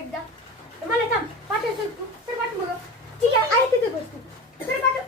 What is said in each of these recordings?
एकदा मला थांब पाठव सर तू सर पाठव मग ठीक आहे आहे तिथे बस तू सर पाठव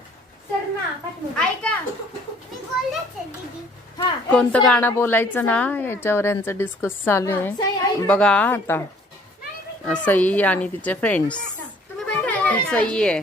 सर ना पाठव ऐका मी बोललेच दीदी हां कोणतं गाणं बोलायचं ना याच्यावर यांचं डिस्कस चालू आहे बघा आता सई आणि तिचे फ्रेंड्स तुम्ही पण खेळणार ही सई आहे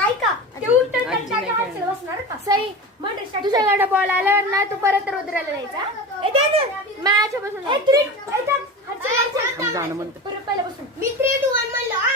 ऐका ते उत्तर त्याच्या हातचं बसणार का सई तुझ्याकडे बॉल आला ना तू परत रुद्राला द्यायचा ए दे मॅच बसून ए 3 गाणं म्हणते परत पहिला बसून मी 3 2 1 म्हणलं हा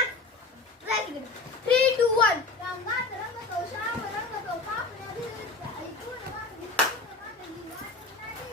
3 2 1 रंगात रंगतो श्याम रंगतो पापण्या भिरत ऐकून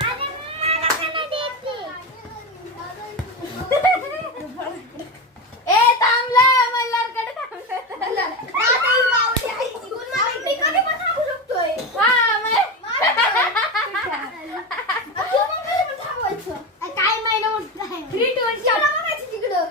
अरे मला खाना देते ए थांबला मल्हारकडे थांबला आता ही बावली आहे तिकून मला मी कधी पण थांबू शकतोय हा काय महिना मोठा आहे 3 2 1 चला बघायचं तिकडं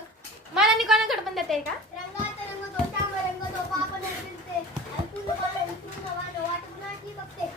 मला निकोणाकडे पण देते का रंगात रंगतो श्याम रंगतो पापण्या भिरते ऐकून मला वाटत नाही बघते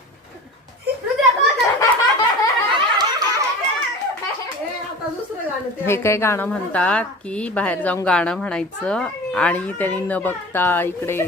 हे काय गाणं म्हणतात की बाहेर जाऊन गाणं म्हणायचं आणि त्यांनी न बघता इकडे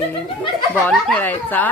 बॉल खेळायचा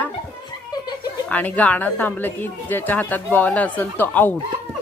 आणि गाणं थांबलं की ज्याच्या हातात बॉल असेल तो आउट